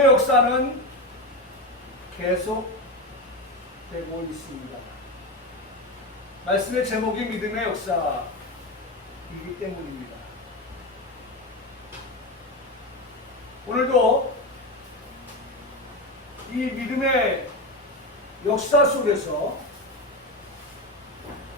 믿음의 역사는 계속되고 있습니다. 말씀의 제목이 믿음의 역사이기 때문입니다. 오늘도 이 믿음의 역사 속에서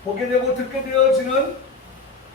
보게 되고 듣게 되어지는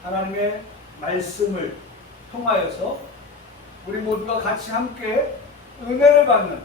하나님의 말씀을 통하여서 우리 모두가 같이 함께 은혜를 받는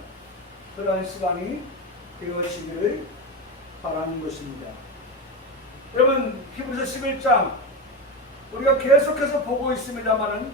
그러한 시간이 되어지기를 바라는 것입니다. 여러분, 히브리서 11장 우리가 계속해서 보고 있습니다마는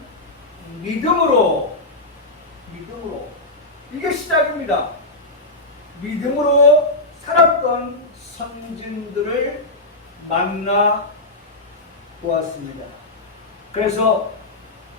믿음으로 이게 시작입니다. 믿음으로 살았던 선진들을 만나 보았습니다. 그래서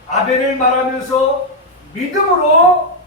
아벨을 말하면서 믿음으로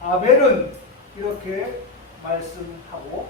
아벨은 이렇게 말씀하고,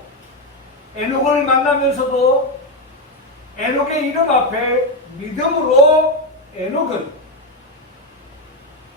에녹을 만나면서도 에녹의 이름 앞에 믿음으로 에녹은,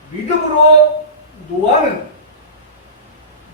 믿음으로 노아는,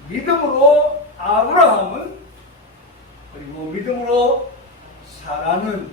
믿음으로 아브라함은, 그리고 믿음으로 사라는,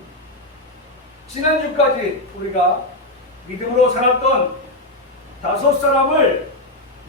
지난주까지 우리가 믿음으로 살았던 5사람을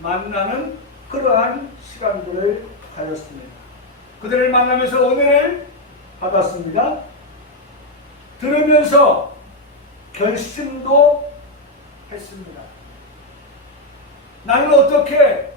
만나는 그러한 시간들을 가졌습니다. 그들을 만나면서 은혜를 받았습니다. 들으면서 결심도 했습니다. 나는 어떻게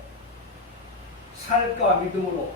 살까 믿음으로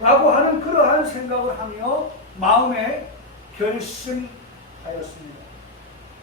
라고 하는 그러한 생각을 하며 마음에 결심하였습니다.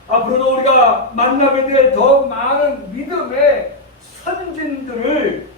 앞으로도 우리가 만나게 될 더 많은 믿음의 선진들을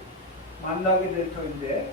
만나게 될 터인데,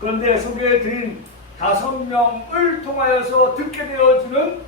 그런데 소개해드린 5명을 통하여서 듣게 되어지는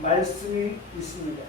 말씀이 있습니다.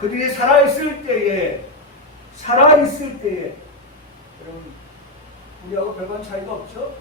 그들이 살아있을 때에 여러분, 우리하고 별반 차이가 없죠?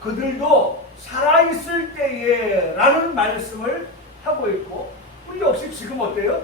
그들도 살아있을 때에 라는 말씀을 하고 있고, 우리 역시 지금 어때요?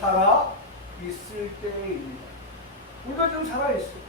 살아있을 때입니다. 우리가 지금 살아있어요.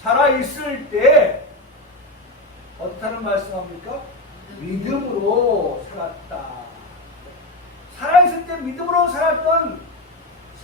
살아있을 때 어떻다는 말씀합니까? 믿음으로 살았다. 살아있을 때 믿음으로 살았던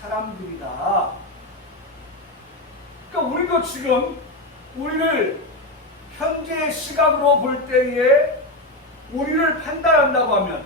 사람들이다. 그러니까 우리도 지금 우리를 현재의 시각으로 볼 때에 우리를 판단한다고 하면,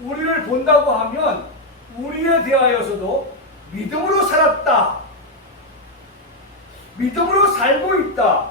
우리를 본다고 하면 우리에 대하여서도 믿음으로 살았다, 믿음으로 살고 있다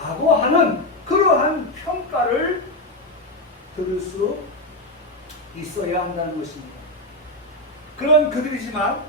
라고 하는 그러한 평가를 들을 수 있어야 한다는 것입니다. 그런 그들이지만,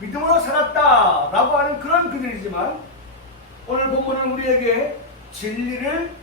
믿음으로 살았다 라고 하는 그런 그들이지만, 오늘 본문은 우리에게 진리를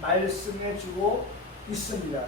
말씀해 주고 있습니다.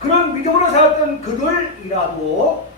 그런 믿음으로 살았던 그들이라도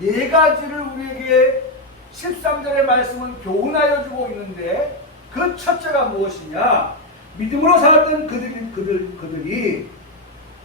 4가지를 우리에게 13절의 말씀은 교훈하여 주고 있는데, 그 첫째가 무엇이냐? 믿음으로 살았던 그들이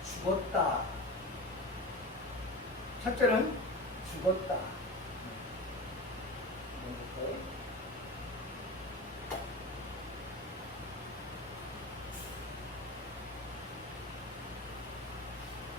죽었다. 첫째는 죽었다.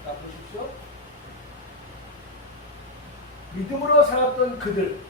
자, 보십시오. 믿음으로 살았던 그들.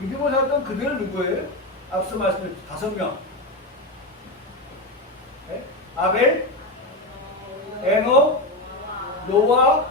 믿음으로 살았던 그들은 누구예요? 앞서 말씀드린 5명. 네? 아벨, 에녹, 노아,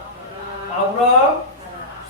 아브라함,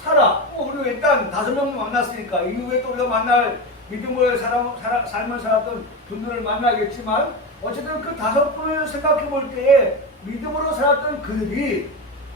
사라. 그리고 일단 5명 만났으니까 이후에 또 우리가 만날 믿음으로 삶을 살았던 분들을 만나겠지만, 어쨌든 그 5분을 생각해 볼 때에 믿음으로 살았던 그들이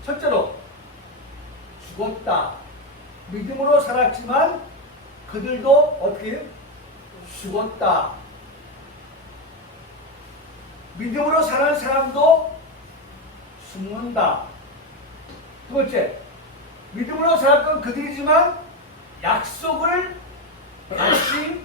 첫째로 죽었다. 믿음으로 살았지만 그들도 어떻게 죽었다. 믿음으로 사는 사람도 죽는다. 두 번째, 믿음으로 살았던 그들이지만 약속을 받지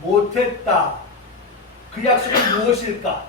못했다. 그 약속은 무엇일까?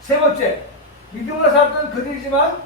세 번째, 믿음으로 살았던 그들이지만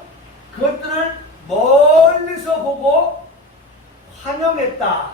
그것들을 멀리서 보고 환영했다.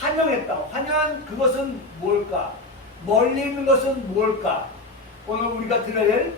환영했다. 환영한 그것은 뭘까? 멀리 있는 것은 뭘까? 오늘 우리가 들어야 될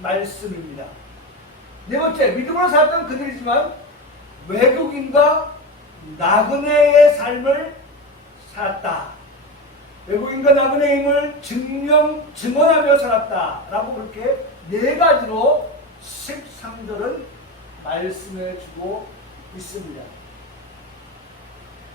말씀입니다. 네 번째, 믿음으로 살았던 그들이지만 외국인과 나그네의 삶을 살았다. 외국인과 나그네임을 증언하며 살았다. 라고 그렇게 네 가지로 13절은 말씀해 주고 있습니다.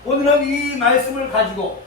오늘은 이 말씀을 가지고,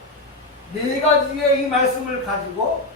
네 가지의 이 말씀을 가지고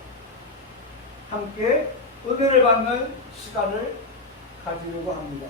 함께 은혜를 받는 시간을 가지려고 합니다.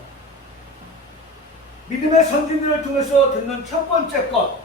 믿음의 선진들을 통해서 듣는 첫 번째 것,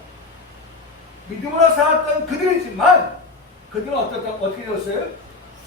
믿음으로 살았던 그들이지만 그들은 어떻게 되었어요?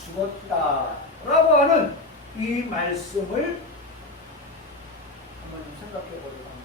죽었다 라고 하는 이 말씀을 한번 좀 생각해 보려고 합니다.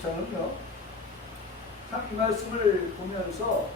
저는요, 참 이 말씀을 보면서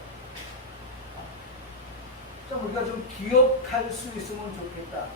좀 우리가 좀 기억할 수 있으면 좋겠다.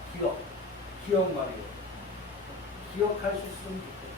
기억 말이에요. 기억할 수 있으면 좋겠다.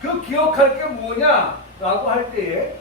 그 기억할 게 뭐냐라고 할 때에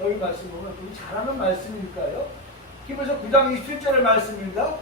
여기 말씀 보면 우리 잘하는 말씀일까요? 히브리서 9장 27절의 말씀입니다.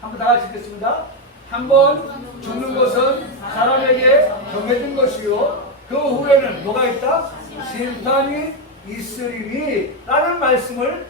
한번 다 같이 읽겠습니다. 한번 죽는 것은 사람에게 정해진 것이요 그 후에는 뭐가 있다? 심판이 있으리니 라는 말씀을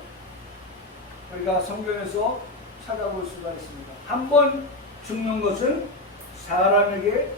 우리가 성경에서 찾아볼 수가 있습니다. 한번 죽는 것은 사람에게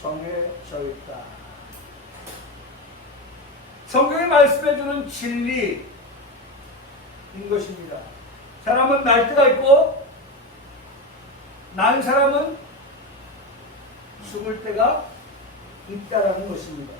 정해져 있다. 성경이 말씀해주는 진리인 것입니다. 사람은 날 때가 있고 난 사람은 죽을 때가 있다라는 것입니다.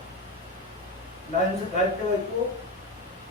날 때가 있고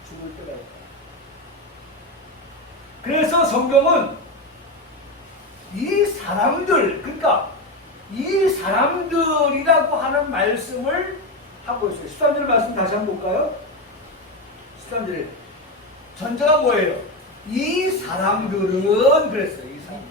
죽을 때가 있다. 그래서 성경은 이 사람들, 그러니까 이 사람들이라고 하는 말씀을 하고 있어요. 13절 말씀 다시 한번 볼까요? 13절 전제가 뭐예요? 이 사람들은 그랬어요. 이 사람들.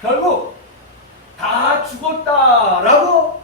결국 다 죽었다라고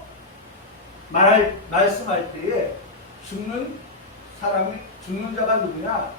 말씀할 때에 죽는 자가 누구냐?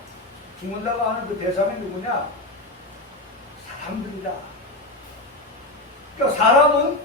죽는다고 하는 그 대상이 누구냐? 사람들이다. 그러니까 사람은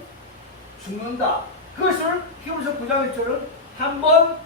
죽는다. 그것을 히브리서 9장 1절은 한번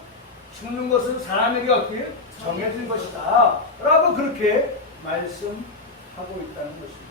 죽는 것은 사람에게 어떻게 정해진 것이다 라고 그렇게 말씀하고 있다는 것입니다.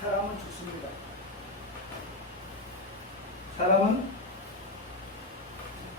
사람은 죽습니다.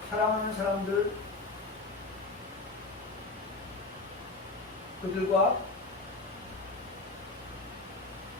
사랑하는 사람들,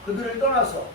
그들을 떠나서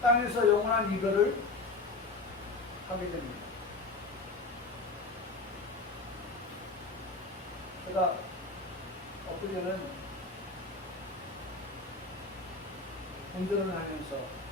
땅에서 영원한 이별을 하게 됩니다. 제가 엊그제는 운전을 하면서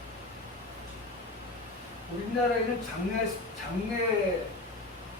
우리나라에는 장례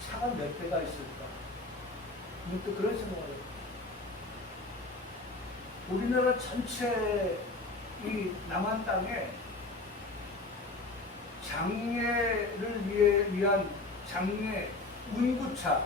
차가 몇 대가 있을까? 문득 그런 생각을 해요. 우리나라 전체 이 남한 땅에 장례를 위한 장례 운구차,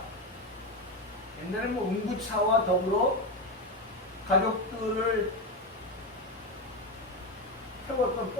옛날에 운구차와 더불어 가족들을 태웠던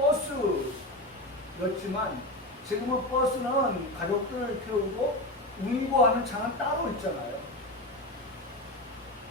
버스였지만 지금은 버스는 가족들을 태우고 운구하는 차는 따로 있잖아요.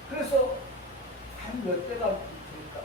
그래서 한 몇 대가 될까?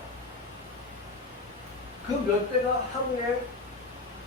그 몇 대가 하루에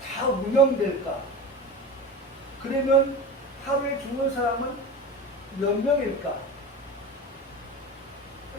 다 운영될까? 그러면 하루에 죽는 사람은 몇 명일까?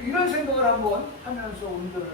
이런 생각을 한번 하면서 운전을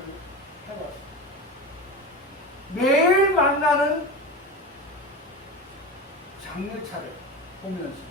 해봤어요. 매일 만나는 장례차를 보면서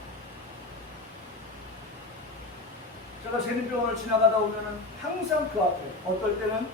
제가 세린병원을 지나가다 보면은 항상 그 앞에 어떨 때는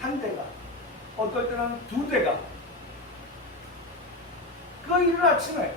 한 대가, 어떨 때는 두 대가 그 이른 아침에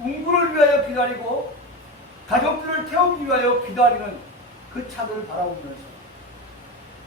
운구를 위하여 기다리고 가족들을 태우기 위하여 기다리는 그 차들을 바라보면서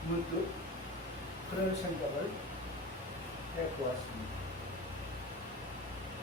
문득 그런 생각을 해보았습니다.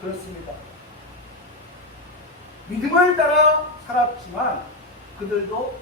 그렇습니다. 믿음을 따라 살았지만 그들도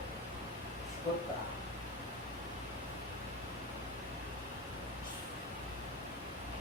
죽었다.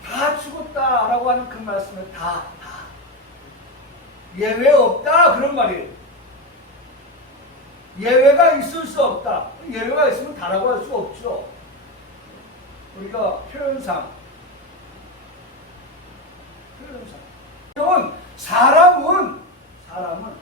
다 죽었다라고 하는 그 말씀은 다 예외 없다 그런 말이에요. 예외가 있을 수 없다. 예외가 있으면 다라고 할 수 없죠. 우리가 표현상 사람은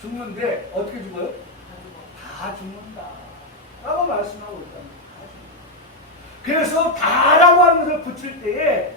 죽는데 어떻게 죽어요? 다 죽는다 라고 말씀하고 있답니다. 그래서 다라고 하는 것을 붙일 때에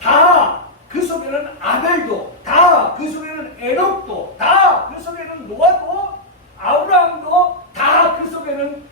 다 그 속에는 아벨도, 다 그 속에는 에녹도, 다 그 속에는 노아도, 아브라함도, 다 그 속에는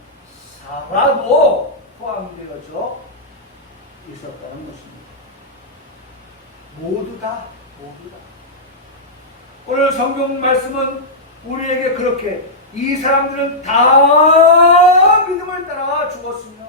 사라도 포함되어져 있었다는 것입니다. 모두 다. 오늘 성경 말씀은 우리에게 그렇게 이 사람들은 다 믿음을 따라 죽었으며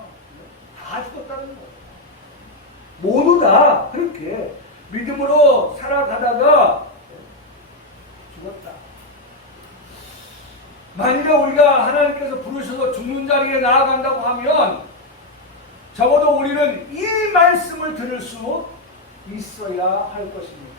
다 죽었다는 거예요. 모두 다 그렇게 믿음으로 살아가다가 죽었다. 만일에 우리가 하나님께서 부르셔서 죽는 자리에 나아간다고 하면 적어도 우리는 이 말씀을 들을 수 있어야 할 것입니다.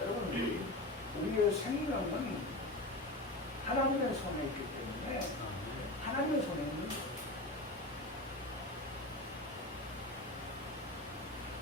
여러분, 우리의 생명은 하나님의 손에 있기 때문에 하나님의 손에 있는 거예요.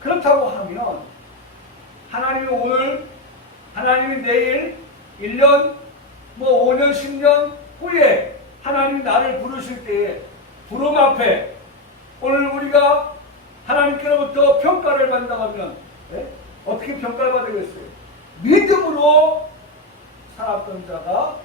그렇다고 하면 하나님이 오늘, 하나님이 내일, 1년, 5년, 10년 후에 하나님이 나를 부르실 때에 부름 앞에 오늘 우리가 하나님께로부터 평가를 받는다면 어떻게 평가를 받으겠어요? 믿음으로 살았던 자가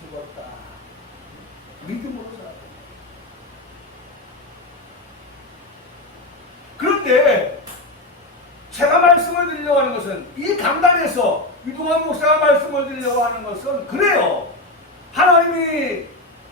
죽었다. 믿음으로 살았다. 그런데 제가 말씀을 드리려고 하는 것은 이 강단에서 이동환 목사가 말씀을 드리려고 하는 것은 그래요. 하나님이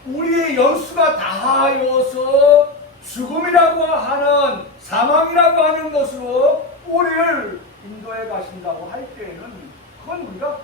우리의 연수가 다하여서 죽음이라고 하는 사망이라고 하는 것으로 우리를 인도해 가신다고 할 때에는 그건 우리가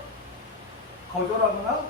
거절하거나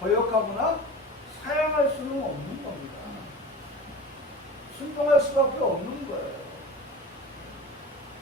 거역하거나 사양할 수는 없는 겁니다. 순종할 수밖에 없는 거예요.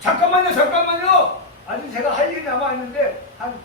잠깐만요. 아직 제가 할 일이 남아있는데 한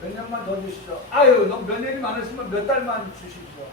몇 년만 더 주시죠. 아유, 너무 몇 년이 많으시면 몇 달만 주시죠.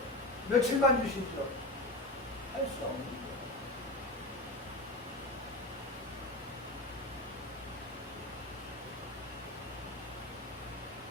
며칠만 주시죠. 할 수 없는 거예요.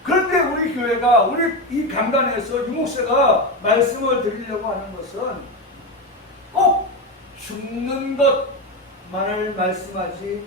그런데 우리 교회가, 우리 이 강단에서 유목사가 말씀을 드리려고 하는 것은 꼭 죽는 것만을 말씀하지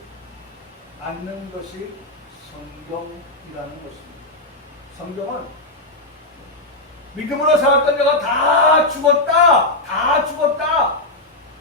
않는 것이 성경이라는 것입니다. 성경은 믿음으로 살았던 자가 다 죽었다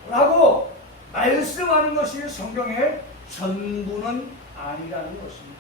라고 말씀하는 것이 성경의 전부는 아니라는 것입니다.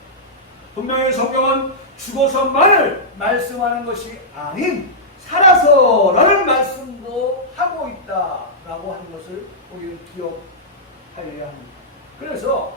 분명히 성경은 죽어서만을 말씀하는 것이 아닌 살아서라는 말씀도 하고 있다라고 하는 것을 우리는 기억해야 합니다. 그래서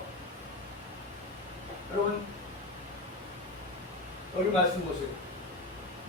여러분 여기 말씀 보세요.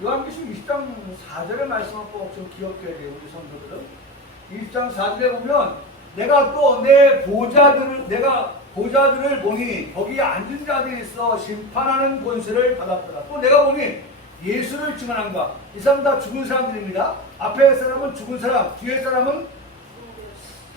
요한계시록 20장 4절의 말씀을 꼭 좀 기억해야 돼요. 우리 성도들은 20장 4절에 보면 내가 또 내 보좌들을 보니 거기에 앉은 자들이 있어 심판하는 권세를 받았더라. 또 내가 보니 예수를 증언한가. 이 사람 다 죽은 사람들입니다. 앞에 사람은 죽은 사람, 뒤에 사람은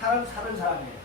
사는 사람이에요.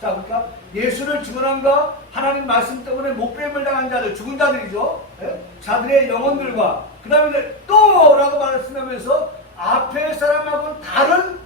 자, 그러니까 예수를 증언한가, 하나님 말씀 때문에 목배임을 당한 자들, 죽은 자들이죠. 자들의 영혼들과 그 다음에 또라고 말씀하면서 앞에 사람하고는 다른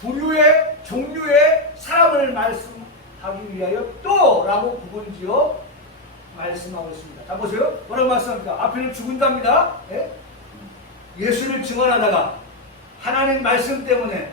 부류의 종류의 사람을 말씀하기 위하여 또라고 구분지어 말씀하고 있습니다. 자, 보세요. 뭐라고 말씀합니까? 앞에는 죽은 자입니다. 예수를 증언하다가 하나님 말씀 때문에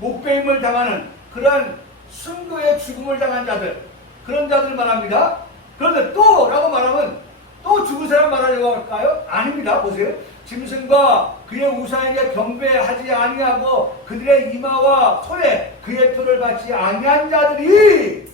목배임을 당하는 그러한 순교의 죽음을 당한 자들, 그런 자들 말합니다. 그런데 또 라고 말하면 또 죽은 사람 말하려고 할까요? 아닙니다. 보세요. 짐승과 그의 우상에게 경배하지 아니하고 그들의 이마와 손에 그의 표를 받지 아니한 자들이,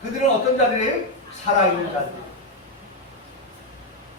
그들은 어떤 자들이? 살아있는 자들.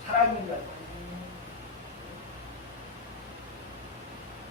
살아있는 자들.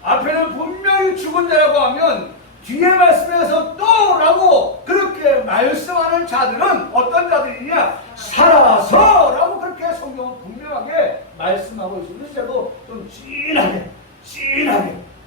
앞에는 분명히 죽은 자라고 하면 뒤에 말씀에서 또 라고 그렇게 말씀하는 자들은 어떤 자들이냐? 살아서 라고 그렇게 성경은 분명하게 말씀하고 있습니다. 저도 좀 진하게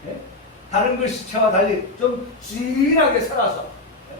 예? 다른 글씨체와 달리 좀 진하게 살아서, 예?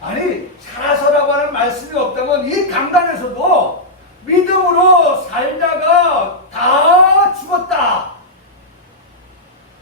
아니 살아서라고 하는 말씀이 없다면 이 강단에서도 믿음으로 살다가 다 죽었다,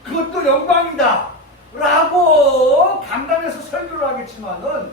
그것도 영광이다 라고 강단에서 설교를 하겠지만은,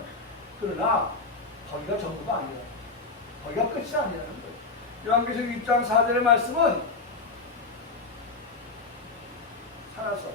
그러나 거기가 전부가 아니라, 거기가 끝이 아니라는 거예요. 요한계시록 6장 4절의 말씀은 살아서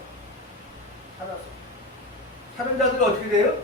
사는 자들이 어떻게 돼요?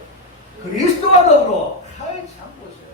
그리스도와 더불어. 아이 참 보세요.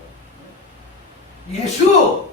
예수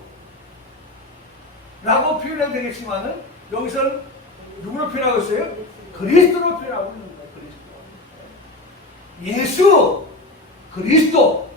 라고 표현해도 되겠지만은 여기서는 누구로 표현하고 있어요? 그리스도로 표현하고 있는 거예요. 그리스도. 예수, 그리스도,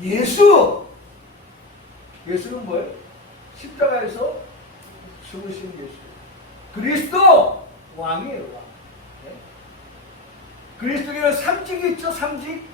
예수. 예수는 뭐예요? 십자가에서 죽으신 예수. 그리스도 왕이에요. 왕. 네? 그리스도에는 삼직이 있죠. 삼직.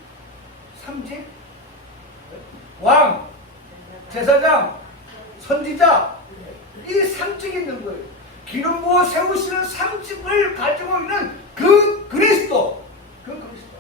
네? 왕, 제사장, 선지자. 이 삼직이 있는 거예요. 기름 부어 세우시는 삼직을 가지고 있는 그 그리스도. 그 그리스도.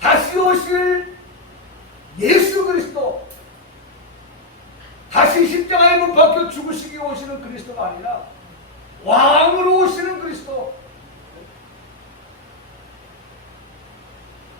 다시 오실 예수 그리스도. 다시 십자가에 못 박혀 죽으시기 오시는 그리스도가 아니라 왕으로 오시는 그리스도.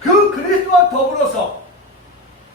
그 그리스도와 더불어서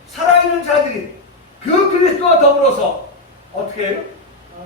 살아있는 자들이 그 그리스도와 더불어서 어떻게 해요?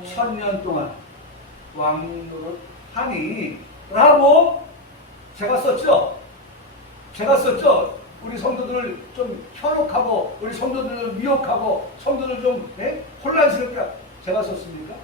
1000년 동안 왕노릇 하니 라고 제가 썼죠. 우리 성도들을 좀 현혹하고 우리 성도들을 미혹하고 성도들 좀 혼란스럽게 제가 썼습니까?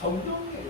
성경이에요.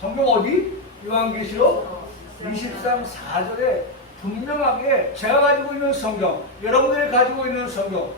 성경 어디? 요한계시록 23, 4절에 분명하게 제가 가지고 있는 성경, 여러분들이 가지고 있는 성경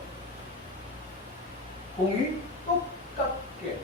공이 똑같게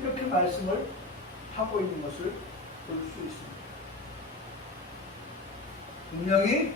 이렇게 말씀을 하고 있는 것을 볼 수 있습니다. 분명히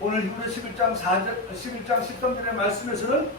오늘 히브리서 11장 13절의 말씀에서는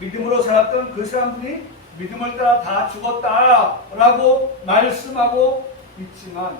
믿음으로 살았던 그 사람들이 믿음을 따라 다 죽었다라고 말씀하고 있지만,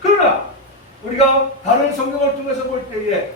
그러나 우리가 다른 성경을 통해서 볼 때에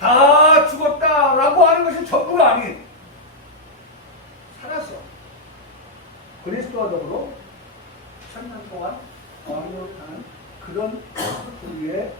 다 죽었다라고 하는 것이 전부가 아닌, 살아서 그리스도와 더불어 1000년 동안 왕노릇하는 그런 우리의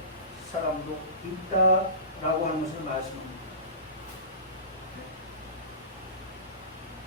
사람도 있다라고 하는 것을 말씀합니다.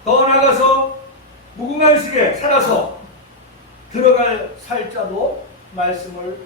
더 나아가서 무궁한식에 살아서 들어갈 살자도 말씀을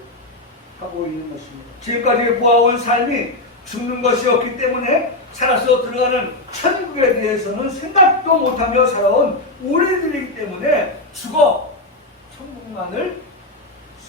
하고 있는 것입니다. 지금까지 보아온 삶이 죽는 것이었기 때문에 살아서 들어가는 천국에 대해서는 생각도 못하며 살아온 우리들이기 때문에 죽어 천국만을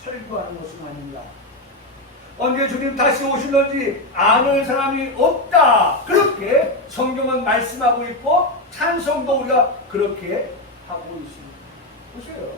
설교하는 것은 아닙니다. 언제 주님 다시 오실런지 아는 사람이 없다, 그렇게 성경은 말씀하고 있고 찬송도 우리가 그렇게 하고 있습니다. 보세요.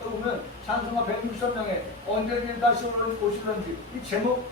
여기 보면 찬송가 163명에 언제 주님 다시 오실런지, 이 제목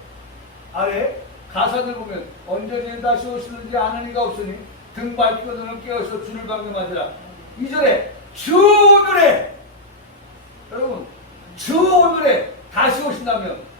아래 가사들 보면 언제 주님 다시 오실는지 아는 이가 없으니 등 밟히고 너는 깨어서 주를 방금하더라. 2절에 주 오늘에, 여러분 주 오늘에 다시 오신다면,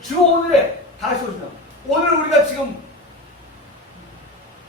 주 오늘에 다시 오신다면, 오늘 우리가 지금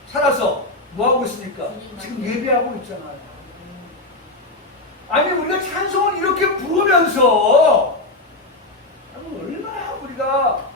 살아서 뭐하고 있습니까? 지금 예배하고 있잖아요. 아니 우리가 찬송을 이렇게 부르면서 얼마나 우리가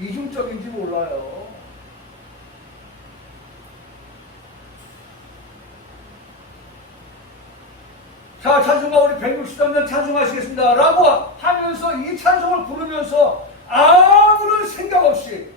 이중적인지 몰라요. 자, 찬송가 우리 163년 찬송하시겠습니다 라고 하면서 이 찬송을 부르면서 아무런 생각 없이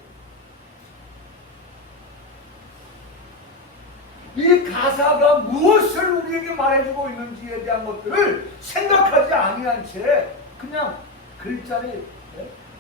이 가사가 무엇을 우리에게 말해주고 있는지에 대한 것들을 생각하지 아니한 채 그냥 글자를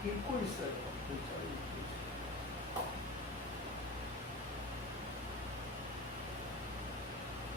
읽고 있어요. 글자를 읽고 있어요.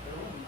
여러분,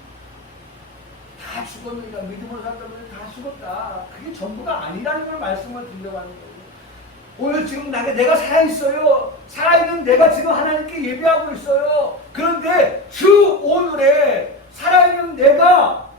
다 죽었느니까 믿음으로 살다 보니 다 죽었다. 그게 전부가 아니라는 걸 말씀을 드리려고 하는 거예요. 오늘 지금 내가 살아있어요. 살아있는 내가 지금 하나님께 예배하고 있어요. 그런데 그 오늘에 살아있는 내가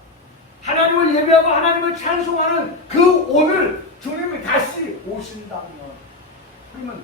하나님을 예배하고 하나님을 찬송하는 그 오늘 주님이 다시 오신다면 그러면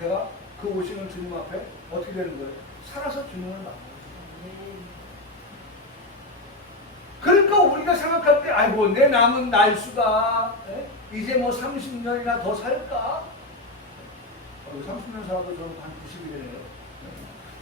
내가 그 오시는 주님 앞에 어떻게 되는 거예요? 살아서 주님을 만나요. 그러니까 우리가 생각할 때 아이고 내 남은 날수가 이제 뭐 30년이나 더 살까? 30년 살아도 저는 한 90이 되네요.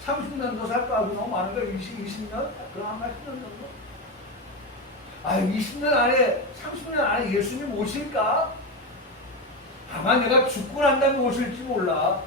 30년 더 살까 하고 너무 많은 거예요. 20년? 그럼 한 10년 정도? 20년 안에, 30년 안에 예수님 오실까? 아마 내가 죽고 난 다음에 오실지 몰라.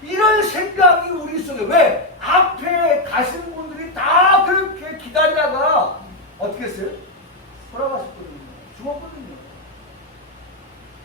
이런 생각이 우리 속에, 왜? 앞에 가신 분들이 다 그렇게 기다리다가 어떻게 했어요? 돌아가셨거든요. 죽었거든요.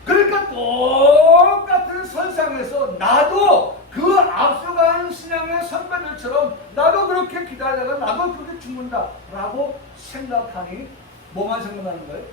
그러니까 똑같은 선상에서 나도 그 앞서가는 신앙의 선배들처럼 나도 그렇게 기다리다가 나도 그렇게 죽는다라고 생각하니 뭐만 생각하는 거예요?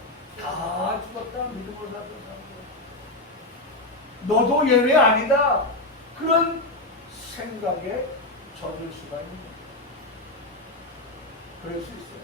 다 죽었다 믿음으로 살던 사람들. 너도 예외 아니다. 그런 생각에 젖을 수가 있는 거예요. 그럴 수 있어요.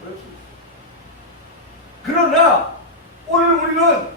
그럴 수 있어요. 그러나 오늘 우리는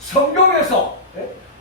성경에서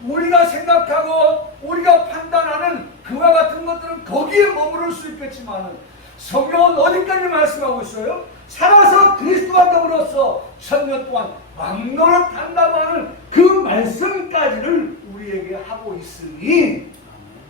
우리가 생각하고 우리가 판단하는 그와 같은 것들은 거기에 머무를 수 있겠지만 성경은 어디까지 말씀하고 있어요? 살아서 그리스도와 더불어서 1000년 동안 왕노릇 한다고 하는 그 말씀까지를 우리에게 하고 있으니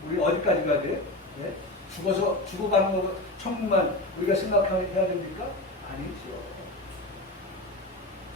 우리 어디까지 가야 돼요? 죽어가는 거 천국만 우리가 생각해야 됩니까? 아니죠.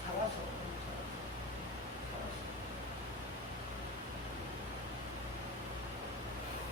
살아서.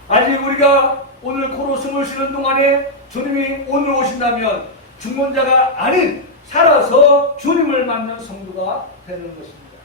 아직 우리가 오늘 코로 숨을 쉬는 동안에 주님이 오늘 오신다면 죽는 자가 아닌 살아서 주님을 만난 성도가 되는 것입니다.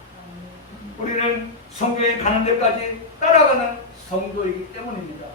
우리는 성경에 가는 데까지 따라가는 성도이기 때문입니다.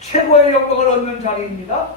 최고의 영광을 얻는 자리입니다.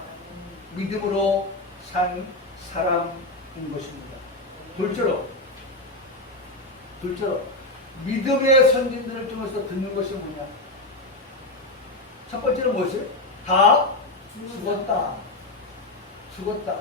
믿음으로 산 사람인 것입니다. 둘째로 믿음의 선진들을 통해서 듣는 것이 뭐냐? 첫 번째는 무엇이에요? 다 죽었다.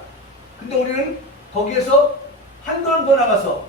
근데 우리는 거기에서 한 걸음 더 나가서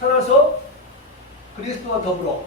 살아서 그리스도와 더불어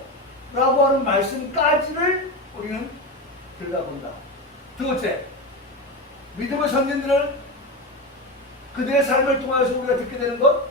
라고 하는 말씀까지를 우리는 들여다본다. 두 번째, 믿음의 선진들을 그들의 삶을 통해서 우리가 듣게 되는 것,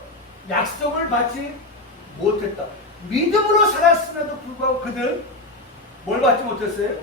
약속을 받지 못했다. 믿음으로 살았음에도 불구하고 그들은 뭘 받지 못했어요?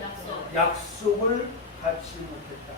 약속을 받지 못했다.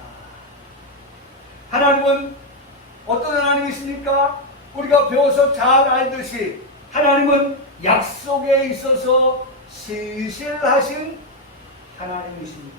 하나님은 어떤 하나님이십니까? 우리가 배워서 잘 알듯이 하나님은 약속에 있어서 신실하신 하나님이십니다.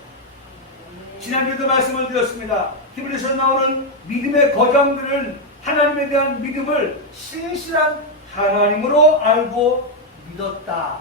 지난주에도 말씀을 드렸습니다. 히브리서에 나오는 믿음의 거장들은 하나님에 대한 믿음을 신실한 하나님으로 알고 믿었다.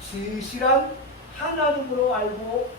신실한 하나님으로 알고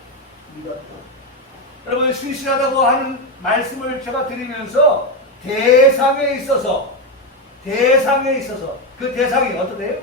믿었다. 여러분, 신실하다고 하는 말씀을 제가 드리면서 대상에 있어서 그 대상이 어떠세요?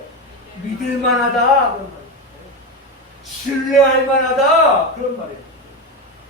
믿을만하다 그런 말이에요. 신뢰할 만하다 그런 말이에요.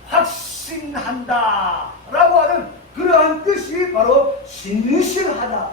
확신한다 라고 하는 그러한 뜻이 바로 신실하다.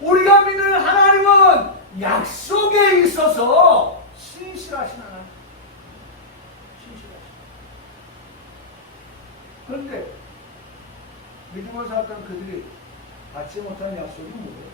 우리가 믿는 하나님은 약속에 있어서 신실하신 하나님. 그런데 믿음을 살았던 그들이 받지 못한 약속이 뭐예요?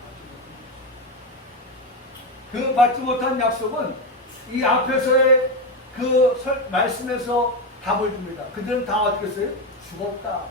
그 받지 못한 약속은 이 앞에서의 그 말씀에서 답을 줍니다. 그들은 다 어떻게 했어요? 죽었다.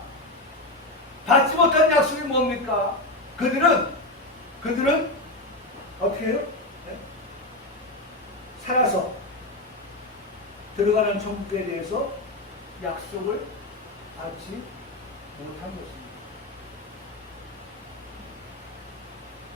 받지 못한 약속이 뭡니까? 그들은 어떻게 해요? 살아서 들어가는 천국에 대해서 약속을 받지 못한 것입니다.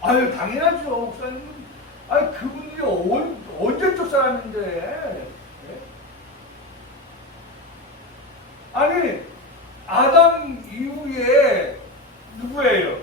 아유, 당연하죠. 목사님. 아유, 그분이 언제적 사람인데. 네? 아니, 아담 이후에 누구예요?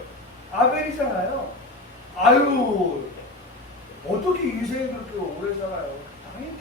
아벨이잖아요. 아유, 어떻게 인생이 그렇게 오래 살아요?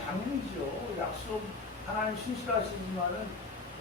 당연히죠. 약속, 하나님 신실하시지만은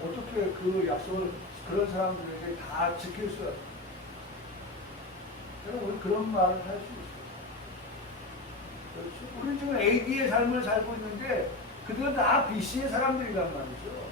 어떻게 그 약속을 그런 사람들에게 다 지킬 수가 있어요? 우리 그런 말을 할 수 있어요. 그렇죠? 우리 지금 AD의 삶을 살고 있는데 그들은 다 BC의 사람들이란 말이죠.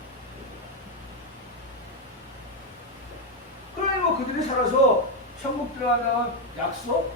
그러니 뭐 그들이 살아서 천국 들어가면 약속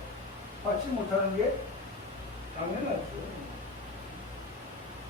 받지 못하는 게 당연하죠.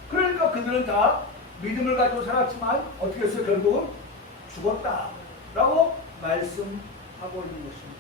그러니까 그들은 다 믿음을 가지고 살았지만 어떻게 했어요? 결국은 죽었다라고 말씀하고 있는 것입니다.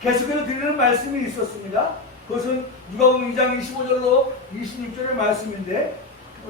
계속해서 드리는 말씀이 있었습니다. 그것은 누가복음 2장 25절로 26절의 말씀인데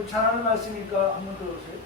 잘 아는 말씀이니까 한번 들어보세요.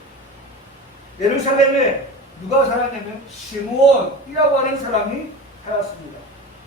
예루살렘에 누가 살았냐면 시므온이라고 하는 사람이 살았습니다.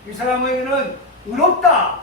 이 사람에게는 의롭다,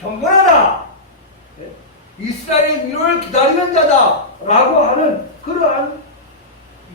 경건하다, 이스라엘의 위로를 기다리는 자다라고 하는 그러한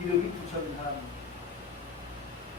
이름이 붙여진 사람입니다.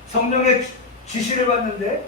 성령의 지시를 받는데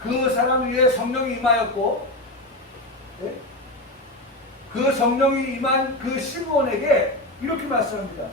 그 사람 위에 성령이 임하였고 그 성령이 임한 그 시므온에게 이렇게 말씀합니다.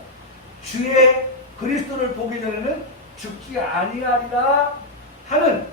주의 그리스도를 보기 전에는 죽지 아니하리라 하는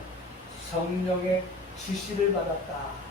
성령의 지시를 받았다.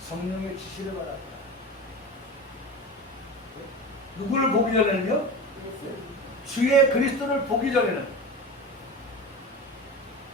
성령의 지시를 받았다. 누구를 보기 전에는요? 주의 그리스도를 보기 전에는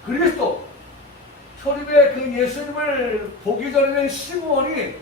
그리스도 초림의 그 예수님을 보기 전에는 시므온이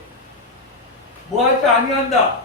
뭐하지 아니한다.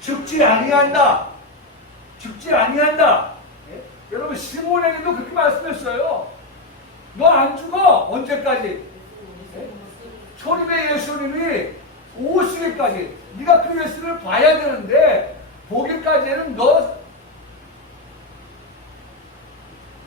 죽지 아니한다. 죽지 아니한다. 예? 여러분 시므온에게도 그렇게 말씀했어요. 너 안 죽어. 언제까지? 예? 초림의 예수님이 오시기까지 네가 그 예수님을 봐야 되는데 보기까지는 너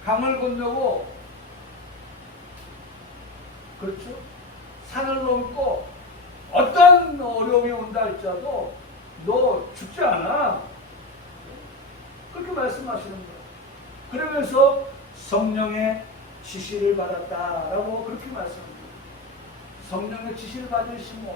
강을 건너고 그렇죠? 산을 넘고 어떤 어려움이 온다 할지라도 너 죽지 않아. 그렇게 말씀하시는 거예요. 그러면서 성령의 지시를 받았다라고 그렇게 말씀합니다. 성령의 지시를 받은 시므온.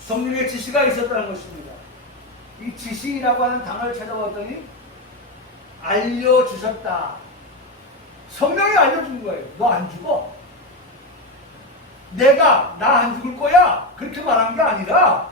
성령의 지시가 있었다는 것입니다. 이 지시라고 하는 단어를 찾아봤더니 알려주셨다. 성령이 알려준 거예요. 너 안 죽어. 내가 나 안 죽을 거야. 그렇게 말한 게 아니라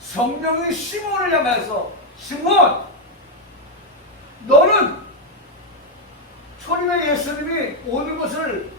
성령이 시몬을 향해서 시몬 너는 초림의 예수님이 오는 것을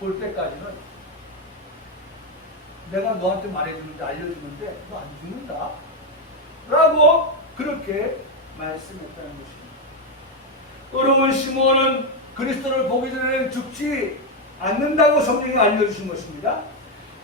볼 때까지는 내가 너한테 말해주는데 알려주는데 너 안 죽는다. 라고 그렇게 말씀했다는 것입니다. 여러분 시몬은 그리스도를 보기 전에는 죽지 않는다고 성경이 알려주신 것입니다.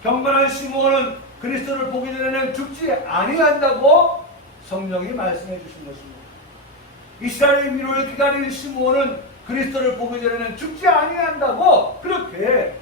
경건한 시몬은 그리스도를 보기 전에는 죽지 아니한다고 성령이 말씀해 주신 것입니다. 이스라엘의 위로를 기다리는 시몬은 그리스도를 보기 전에는 죽지 아니한다고 그렇게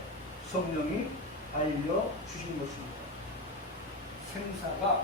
성령이 알려주신 것입니다. 생사가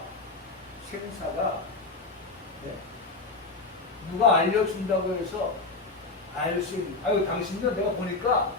누가 알려준다고 해서 알 수 있는, 아이고 당신도 내가 보니까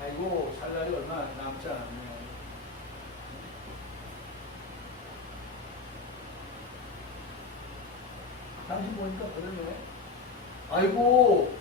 아이고 살 날이 얼마 남지 않았네. 당신 보니까 그러네. 아이고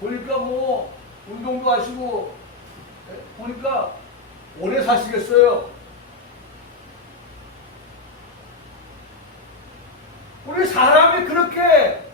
보니까 뭐 운동도 하시고 보니까 오래 사시겠어요. 우리 사람이 그렇게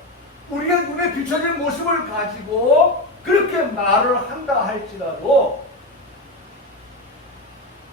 우리의 눈에 비춰진 모습을 가지고 그렇게 말을 한다 할지라도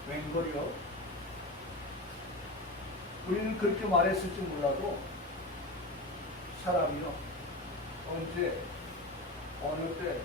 웬걸요? 우리는 그렇게 말했을지 몰라도 사람이요 언제 어느 때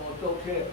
어떻게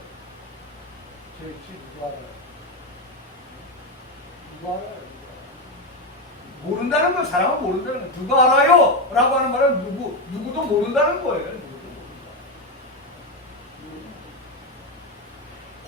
될지 누가 알아요? 누가 알아요? 모른다는 건 사람은 모른다는 거예요. 누가 알아요? 라고 하는 말은 누구도 모른다는 거예요. 누구도 모른다.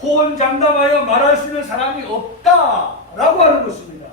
호언장담하여 말할 수 있는 사람이 없다라고 하는 것입니다.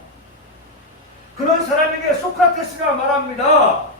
그런 사람에게 소크라테스가 말합니다.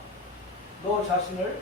너 자신을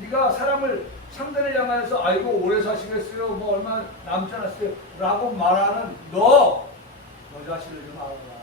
네가 사람을 상대를 향해서 아이고 오래 사시겠어요? 뭐 얼마 남지 않았어요? 라고 말하는 너 자신을 좀 알아라.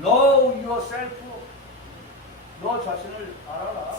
Know yourself. 너 자신을 알아라.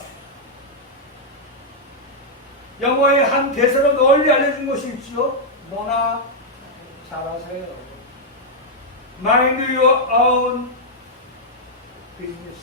영어의 한 대사로 널리 알려준 것이 있지요. 너나 잘하세요. Mind your own business.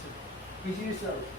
비즈니스라고 있어요.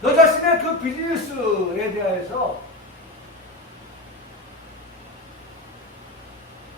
너 자신의 그 비즈니스에 대해서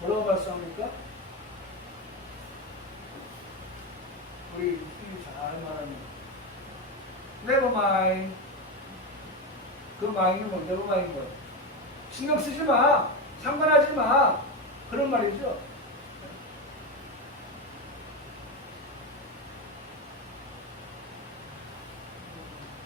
뭐라고 말씀합니까? 우리 힘이 잘 말하는 never mind. 그 mind이 뭐 never mind 뭐 신경 쓰지 마. 상관하지 마. 그런 말이죠.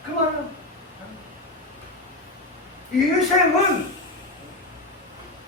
그 말은 인생은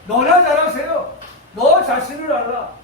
너나 잘하세요. 너 자신을 알라.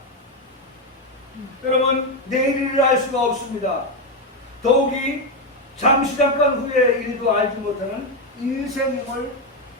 여러분 내일을 알 수가 없습니다. 더욱이 잠시 잠깐 후에 일도 알지 못하는 인생임을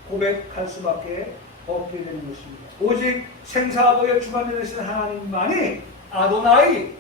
고백할 수밖에 없게 되는 것입니다. 오직 생사하고의 주관자 되신 하나님만이 아도나이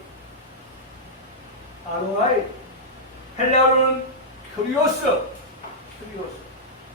헬라어로는 크리오스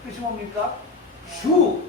뜻이 뭡니까? 주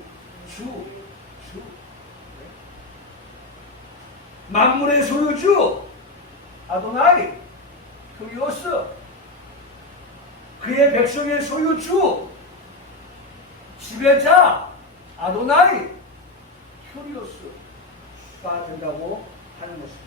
만물의 소유주 아도나이 크리오스 그의 백성의 소유주 지배자 아도나이 크리오스가 된다고 하는 것입니다.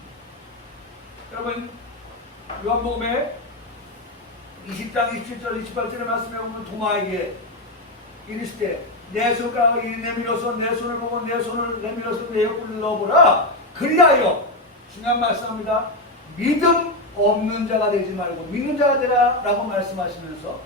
여러분 요한복음에 20장 27절 28절의 말씀에 보면 도마에게 이르시되 내 손가락을 이리 내밀어서 내 손을 보고 내 손을 내밀어서 내 옆구리를 넣어보라. 그리하여 중요한 말씀입니다. 믿음 없는 자가 되지 말고 믿는 자가 되라 라고 말씀하시면서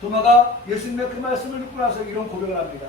도마가 예수님의 그 말씀을 듣고 나서 이런 고백을 합니다.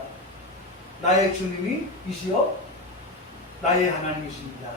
나의 주님이 이시여 나의 하나님이십니다.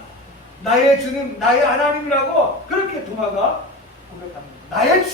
나의 주님 나의 하나님이라고 그렇게 도마가 고백합니다. 나의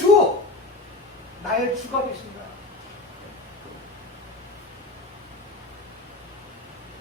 주가 되십니다.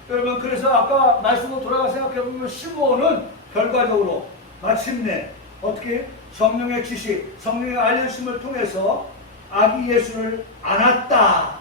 여러분 그래서 아까 말씀으로 돌아가 생각해보면 시므온은 결과적으로 마침내 어떻게 성령의 지시, 성령의 알려주심을 통해서 아기 예수를 안았다.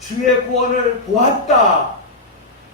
주의 구원을 보았다.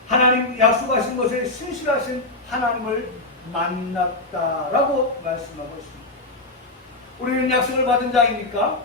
하나님 약속하신 것에 신실하신 하나님을 만났다라고 말씀하고 있습니다. 우리는 약속을 받은 자입니까?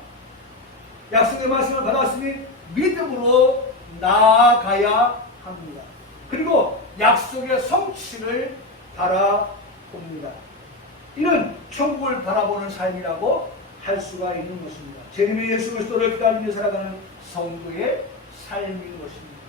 약속의 말씀을 받았으니 믿음으로 나아가야 합니다. 그리고 약속의 성취를 바라봅니다. 이는 천국을 바라보는 삶이라고 할 수가 있는 것입니다. 재림의 예수 그리스도를 기다리며 살아가는 성도의 삶인 것입니다.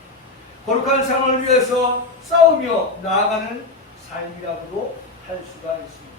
거룩한 삶을 위해서 싸우며 나아가는 삶이라고도 할 수가 있습니다.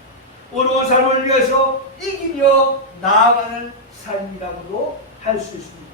어려운 삶을 위해서 이기며 나아가는 삶이라고도 할 수 있습니다.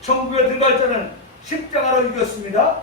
천국에 들어갈 자는 십자가로 이겼습니다.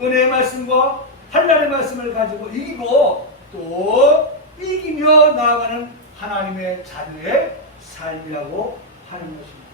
은혜의 말씀과 환난의 말씀을 가지고 이기고 또 이기며 나아가는 하나님의 자녀의 삶이라고 하는 것입니다.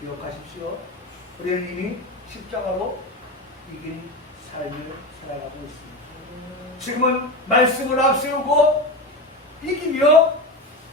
기억하십시오. 우리는 이미 십자가로 이긴 삶을 살아가고 있습니다. 지금은 말씀을 앞세우고 이기며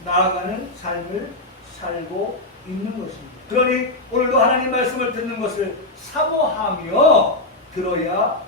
나아가는 삶을 살고 있는 것입니다. 그러니 오늘도 하나님 말씀을 듣는 것을 사모하며 들어야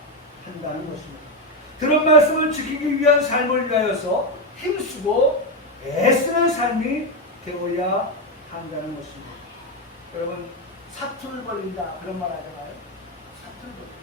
한다는 것입니다. 들은 말씀을 지키기 위한 삶을 위하여서 힘쓰고 애쓰는 삶이 되어야 한다는 것입니다. 여러분 사투를 벌린다 그런 말 하잖아요. 사투를 벌린다.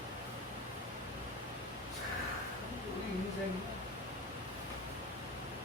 우리 인생이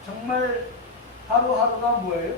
정말 하루하루가 뭐예요?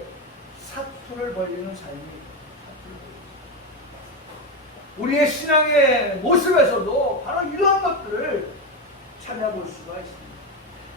사투를 벌리는 삶이 사투를 벌리는 삶. 우리의 신앙의 모습에서도 바로 이러한 것들을 찾아볼 수가 있습니다.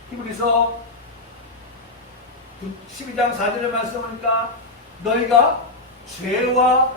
히브리서 12장 4절의 말씀하니까 너희가 죄와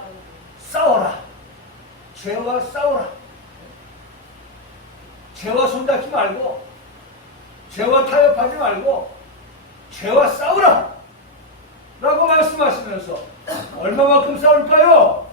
싸워라. 죄와 싸워라. 죄와 손잡지 말고 죄와 타협하지 말고 죄와 싸우라 라고 말씀하시면서 얼마만큼 싸울까요?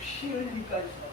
피 흘리기까지 싸우라.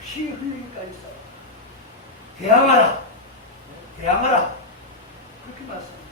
피 흘리기까지 싸우라. 대항하라. 대항하라. 그렇게 말씀합니다.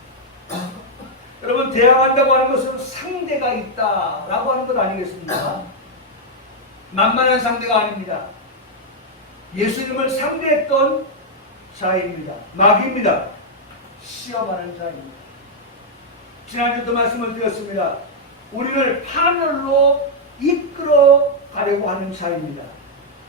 여러분, 대항한다고 하는 것은 상대가 있다라고 하는 것 아니겠습니까? 만만한 상대가 아닙니다. 예수님을 상대했던 자입니다. 마귀입니다. 시험하는 자입니다. 지난주도 말씀을 드렸습니다. 우리를 파멸로 이끌어 가려고 하는 자입니다.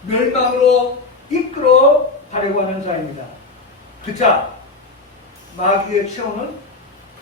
멸망으로 이끌어 가려고 하는 자입니다. 그 자, 마귀의 체온은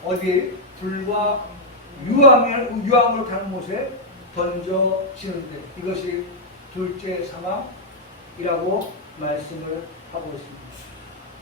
어디에? 불과 유황으로 타는 곳에 던져지는데 이것이 둘째 사망이라고 말씀을 하고 있습니다.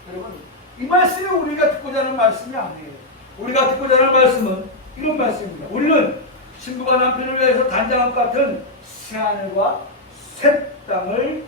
여러분, 이 말씀이 우리가 듣고자 하는 말씀이 아니에요. 우리가 듣고자 하는 말씀은 이런 말씀입니다. 우리는 신부가 남편을 위해서 단장함 같은 새하늘과 새 땅을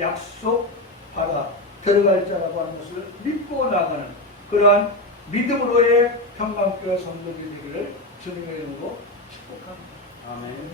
약속받아 들어갈 자라고 하는 것을 믿고 나가는 그러한 믿음으로의 평강교회 성도들이 되기를 주님의 이름으로 축복합니다. 아멘.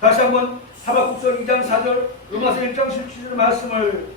다시 한번 하박국서 2장 4절, 로마서 1장 17절 말씀을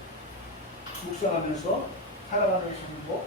묵상하면서 살아가는 성도,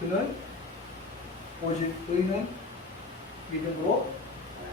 그는 오직 의는 믿음으로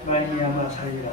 말미암아 살리라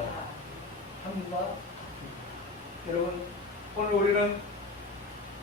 함과 여러분, 오늘 우리는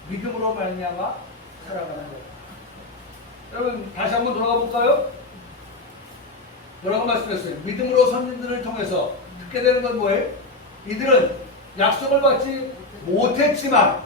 믿음으로 말미암아 살아가는 거예요. 여러분, 다시 한번 돌아가 볼까요? 뭐라고 말씀했어요? 믿음으로 선진들을 통해서 듣게 되는 건 뭐예요? 이들은 약속을 받지 못했지만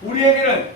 우리에게는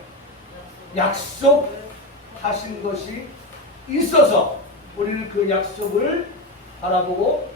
약속하신 것이 있어서 우리는 그 약속을 바라보고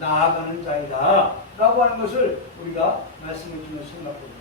나아가는 자이다 라고 하는 것을 우리가 말씀을 주면서 생각합니다.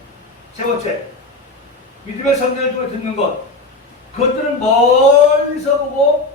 세 번째, 믿음의 선전을 통해 듣는 것, 그것들은 멀리서 보고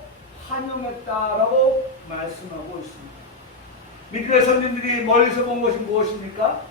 환영했다라고 말씀하고 있습니다. 믿음의 선진들이 멀리서 본 것이 무엇입니까?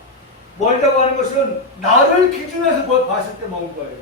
멀다고 하는 것은 나를 기준해서 봤을 때 먼 거예요.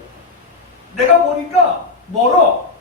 내가 보니까 멀어.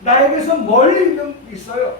나에게서 멀리 있어요.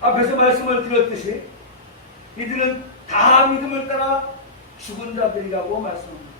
앞에서 말씀을 드렸듯이 이들은 다 믿음을 따라 죽은 자들이라고 말씀합니다.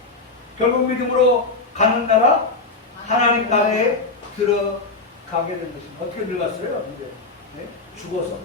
결국 믿음으로 가는 나라, 하나님 나라에 들어가게 된 것입니다. 어떻게 들어갔어요? 이제 네? 죽어서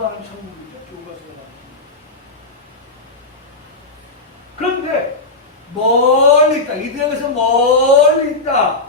가는 천국이죠. 죽어서 가는 천국. 그런데 멀리 있다. 이들에게서 멀리 있다.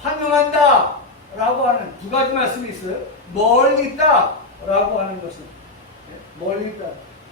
환영한다. 라고 하는 두 가지 말씀이 있어요. 멀리 있다. 라고 하는 것은 멀리 있다.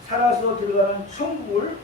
살아서 들어가는 천국을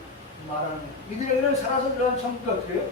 말하는 거예요. 이들에게는 살아서 들어가는 천국이 어떻게 해요?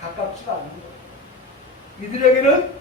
가깝지가 않은 거예요. 이들에게는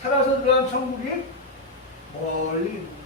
살아서 들어가는 천국이 멀리 있는 거예요.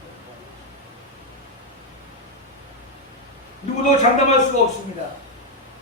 누구도 장담할 수가 없습니다.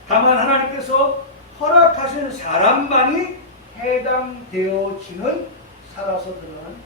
다만 하나님께서 허락하신 사람만이 해당되어지는 살아서 들어가는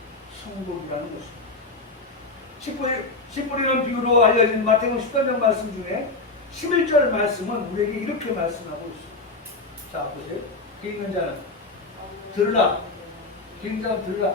천국이라는 것입니다. 씨 뿌리는 비유로 알려진 마태복음 13장 말씀 중에 11절 말씀은 우리에게 이렇게 말씀하고 있습니다. 자, 보세요. 귀 있는 자는 들으라. 귀 있는 자는 들으라.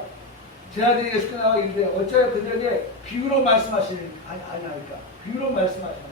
제 아들이 예수께 나와 있는데 어찌하여 그들에게 비유로 말씀하시는 아니니까 비유로 말씀하시니까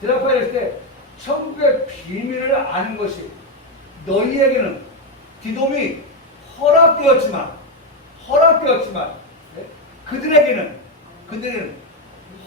대답하여 했을 때 천국의 비밀을 아는 것이 너희에게는 디돔이 허락되었지만 그들에게는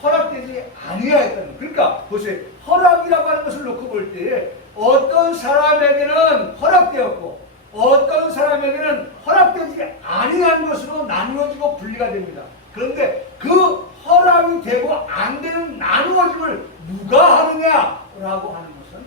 허락되지 아니하였다는. 그러니까 보세요. 허락이라고 하는 것을 놓고 볼 때 어떤 사람에게는 허락되었고 어떤 사람에게는 허락되지 아니한 것으로 나누어지고 분리가 됩니다. 그런데 그 허락이 되고 안 되는 나누어짐을 누가 하느냐라고 하는 것은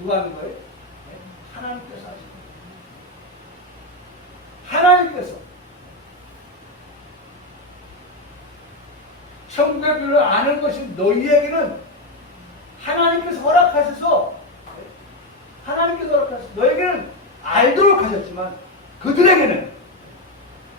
누가 하는 거예요? 하나님께서 하시는 거예요. 하나님께서 천국의 비밀을 아는 것이 너희에게는 하나님께서 허락하셔서 너에게는 알도록 하셨지만 그들에게는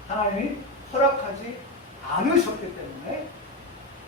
하나님이 허락하지 않으셨기 때문에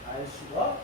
알 수가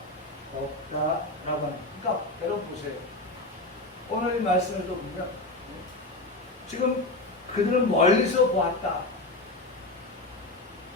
없다라고 합니다. 그러니까 여러분 보세요. 오늘 이 말씀을 또 보면 지금 그들은 멀리서 보았다.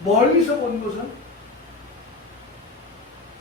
멀리서 본 것은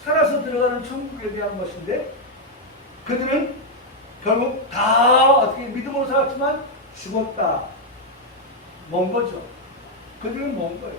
살아서 들어가는 천국에 대한 것인데 그들은 결국 다 어떻게 믿음으로 살았지만 죽었다. 먼 거죠. 그들은 먼 거예요.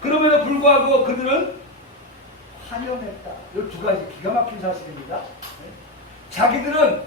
그럼에도 불구하고 그들은 환영했다. 이 두 가지 기가 막힌 사실입니다. 자기들은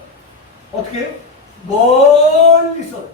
어떻게 멀리서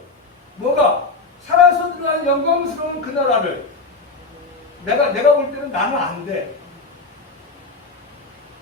뭐가 살아서 들어간 영광스러운 그 나라를 내가 볼 때는 나는 안 돼.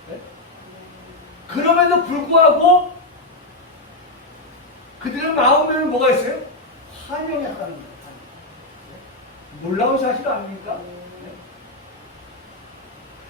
네? 그럼에도 불구하고 그들의 마음에는 뭐가 있어요? 환영했다는 거예요. 놀라운 사실 아닙니까?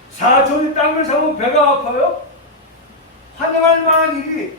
사촌이 땅을 사면 배가 아파요? 환영할 만한 일이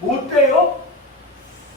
못 돼요?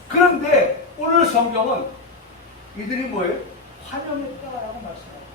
그런데 오늘 성경은 이들이 뭐예요? 환영했다라고 말씀합니다.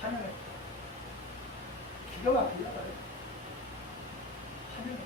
환영했다. 기가 막히다. 환영했다.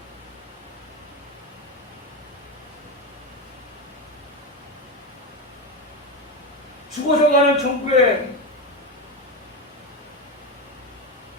죽어서 가는 천국에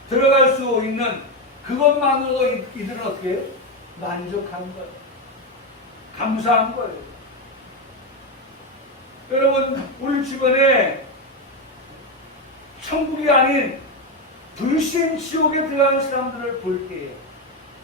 들어갈 수 있는 그것만으로도 이들은 어떻게 해요? 만족한 거예요. 감사한 거예요. 여러분, 우리 주변에 천국이 아닌 불신 지옥에 들어가는 사람들을 볼 때에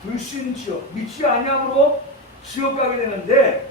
불신 지옥, 믿지 아니함으로 지옥 가게 되는데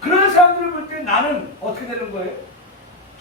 그런 사람들을 볼 때 나는 어떻게 되는 거예요?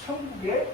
천국에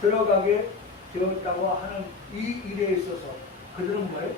들어가게 되었다고 하는 이 일에 있어서 그들은 뭐예요?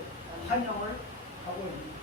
환영을 하고 있는 거예요.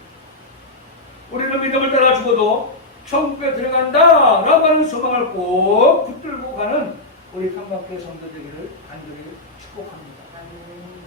우리는 믿음을 따라 죽어도 천국에 들어간다라고 하는 소망을 꼭 붙들고 가는 우리 평강교회 성도 되기를 간절히 축복합니다.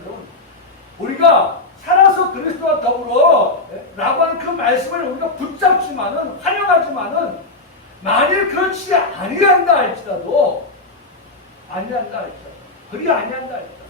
여러분, 우리가 살아서 그리스도와 더불어 라고 하는 그 말씀을 우리가 붙잡지만은 환영하지만은 만일 그렇지 아니한다 할지라도 그리 아니한다 할지라도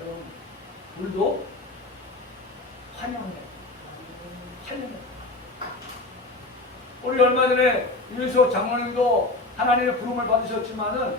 여러분, 우리도 환영해. 우리 얼마 전에 유리소 장로님도 하나님의 부름을 받으셨지만은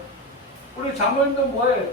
우리 장로님도 뭐예요?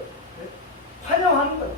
환영하는 거예요.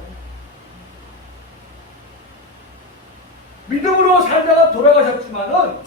믿음으로 살다가 돌아가셨지만은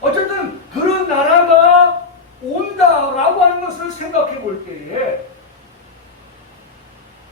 어쨌든 그런 나라가 온다라고 하는 것을 생각해 볼 때에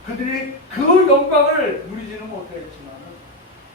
그들이 그 영광을 누리지는 못했지만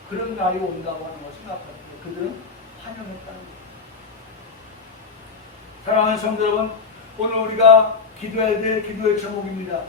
그런 날이 온다고 하는 것을 생각할 때 그들은 환영했다는 거예요. 사랑하는 성도 여러분, 오늘 우리가 기도해야 될 기도의 제목입니다.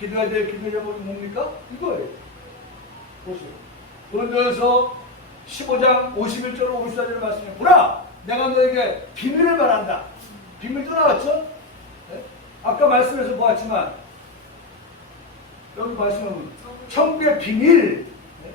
기도해야 될 기도의 제목이 뭡니까? 이거예요. 보세요. 고린도전서 15장 51절 54절 말씀에 보라! 내가 너에게 비밀을 말한다. 비밀도 나왔죠? 네? 아까 말씀에서 보았지만 여기 말씀은 천국의 비밀. 네?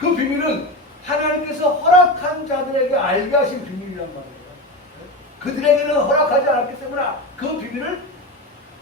그 비밀은 하나님께서 허락한 자들에게 알게 하신 비밀이란 말이에요. 네? 그들에게는 허락하지 않았기 때문에 그 비밀을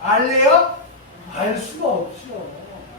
알래야 알 수가 없죠.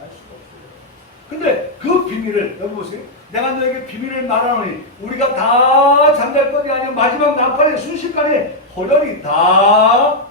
알 수가 없어요. 근데 그 비밀을 여기 보세요. 내가 너에게 비밀을 말하노니 우리가 다 잠잘 것이 아니라 마지막 나팔의 순식간에 호련이 다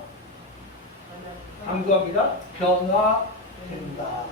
강조합니다. 변화된다.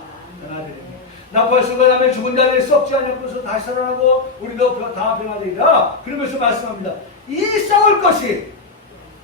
변화됩니다. 나팔 순간하면 죽은 자들이 썩지 않고서 다시 살아나고 우리도 다 변화되리라. 그러면서 말씀합니다. 이 썩을 것이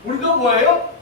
우리도 뭐예요?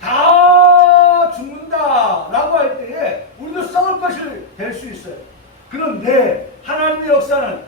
다 죽는다라고 할 때에 우리도 썩을 것이 될 수 있어요. 그런데 하나님의 역사는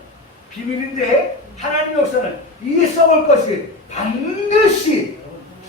비밀인데 하나님의 역사는 이 썩을 것이 반드시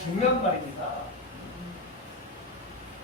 중요한 말입니다.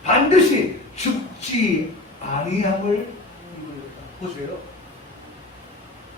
반드시 죽지 아니함을 이루겠다. 보세요.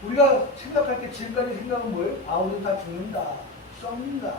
우리가 생각할 때 지금까지 생각은 뭐예요? 아, 우리는 다 죽는다, 썩는다.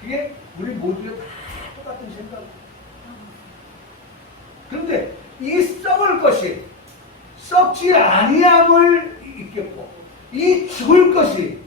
그게 우리 모두가 다 똑같은 생각이에요. 그런데 이 썩을 것이 썩지 아니함을 입겠고 이 죽을 것이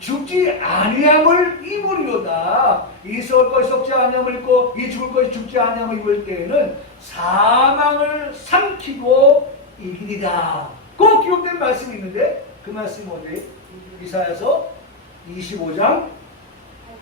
죽지 아니함을 입으리로다. 이 썩을 것이 썩지 아니함을 입고 이 죽을 것이 죽지 아니함을 입을 때에는 사망을 삼키고 이기리라. 꼭 기록된 말씀이 있는데 그 말씀이 뭐지? 이사야서 25장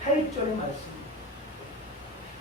8절의 말씀입니다.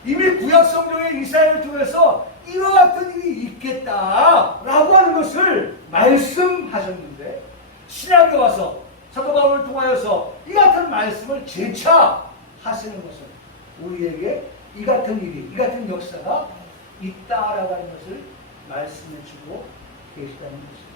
이미 구약 성경의 이사야를 통해서 이와 같은 일이 있겠다라고 하는 것을 말씀하셨는데 신약에 와서 사도 바울을 통하여서 이 같은 말씀을 재차 하시는 것은 우리에게 이 같은 일이, 이 같은 역사가 있다라고 하는 것을 말씀해 주고 계시다는 것입니다.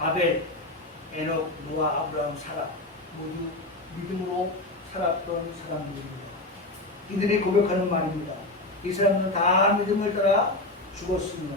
아벨, 에녹, 노아, 아브라함, 사라 모두 믿음으로 살았던 사람들입니다. 이들이 고백하는 말입니다. 이 사람들은 다 믿음을 따라 죽었으며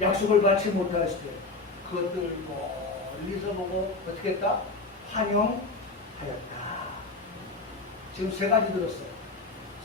약속을 받지 못하였을 때 그것들을 멀리서 보고 어떻게 했다? 환영하였다. 지금 세 가지 들었어요.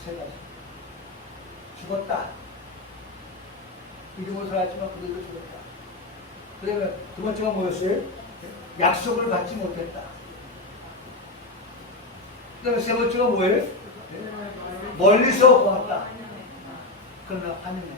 세 가지. 죽었다. 믿음으로 살았지만 그들도 죽었다. 그 다음에 두 번째가 뭐였어요? 약속을 받지 못했다. 그 다음에 세 번째가 뭐예요? 멀리서 보았다. 그러나 환영했다.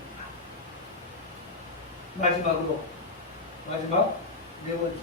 마지막 네 번째.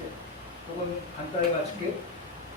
조금 간단히 마칠게.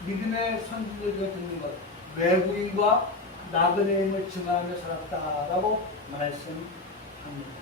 믿음의 선지자들이 듣는 것. 외국인과 나그네임을 증하며 살았다라고 말씀합니다.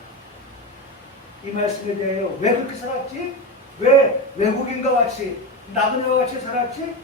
이 말씀에 대하여 왜 그렇게 살았지? 왜 외국인과 같이 나그네와 같이 살았지?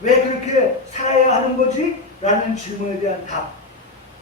왜 그렇게 살아야 하는 거지? 라는 질문에 대한 답.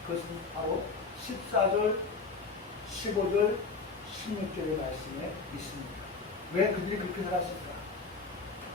그것은 바로 14절, 15절, 16절의 말씀에 있습니다. 왜 그들이 그렇게 살았을까?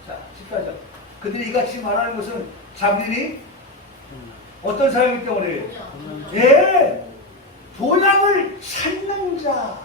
자, 14절. 그들이 이같이 말하는 것은 자기들이 어떤 사람이기 때문에? 예! 본향을 찾는 자.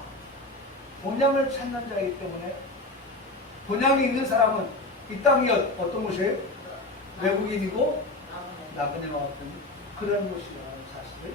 본향을 찾는 자이기 때문에 본향이 있는 사람은 이 땅이 어떤 곳이에요? 외국인이고 나그네와 같은 그런 곳이라는 사실을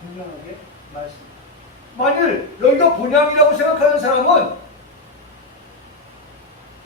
분명하게 말씀합니다. 만일 여기가 본향이라고 생각하는 사람은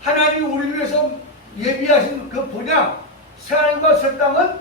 하나님이 우리를 위해서 예비하신 그 본향, 새하늘과 새 땅은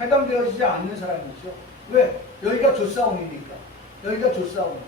해당되어지지 않는 사람이죠. 왜? 여기가 조사원이니까. 여기가 조사원.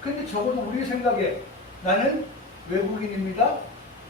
근데 적어도 우리 생각에 나는 외국인입니다.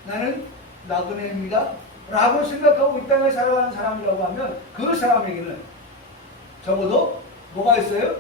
나는 나그네입니다. 라고 생각하고 이 땅에 살아가는 사람이라고 하면 그 사람에게는 적어도 뭐가 있어요?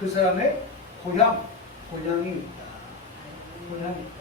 그 사람의 본향이 있다. 본향이 있다.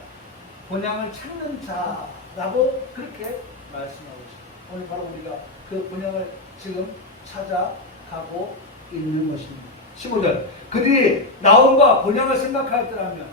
본향을 찾는 자라고 그렇게 말씀하고 있습니다. 오늘 바로 우리가 그 본향을 지금 찾아가고 있는 것입니다. 15절. 그들이 나온과 본향을 생각하였더라면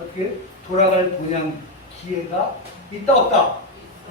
어떻게 돌아갈 본향 기회가 있다 없다?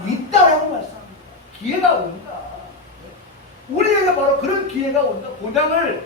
있다라고 말씀합니다. 기회가 온다. 우리에게 바로 그런 기회가 온다. 본향을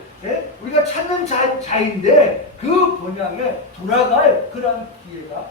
우리가 찾는 자인데 그 본향에 돌아갈 그런 기회가 온다.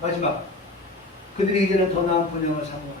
마지막. 그들이 이제는 더 나은 본향을 사모합니다.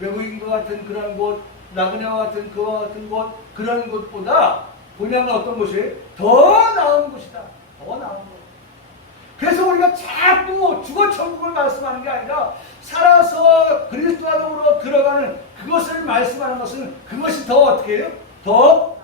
외국인과 같은 그런 곳, 나그네와 같은 그와 같은 곳, 그런 곳보다 본향은 어떤 곳이에요? 더 나은 곳이다. 더 나은 곳. 그래서 우리가 자꾸 주거 천국을 말씀하는 게 아니라 살아서 그리스도 안으로 들어가는 그것을 말씀하는 것은 그것이 더 어떻게 해요? 더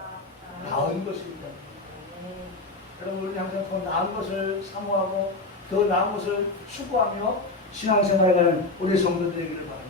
나은 것입니다. 여러분 우리는 항상 더 나은 것을 사모하고 더 나은 것을 추구하며 신앙생활하는 우리 성도들에게를 바랍니다.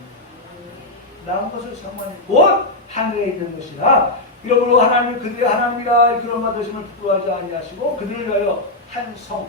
나은 것을 사모하는 곧 하늘에 있는 것이라. 이러므로 하나님 그들이 하나님이라 그런 받으심을 부끄러워하지 아니하시고 그들을 위하여 한성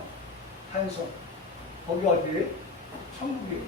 거기 어디? 천국이에요.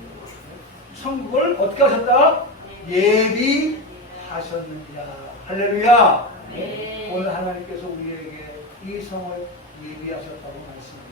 천국을 어떻게 하셨다? 예비하셨느니라. 할렐루야. 네. 오늘 하나님께서 우리에게 이 성을 예비하셨다고 말씀합니다.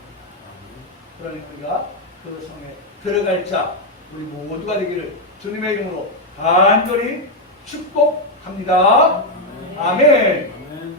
그러니 우리가 그 성에 들어갈 자 우리 모두가 되기를 주님의 이름으로 간절히 축복합니다. 아멘.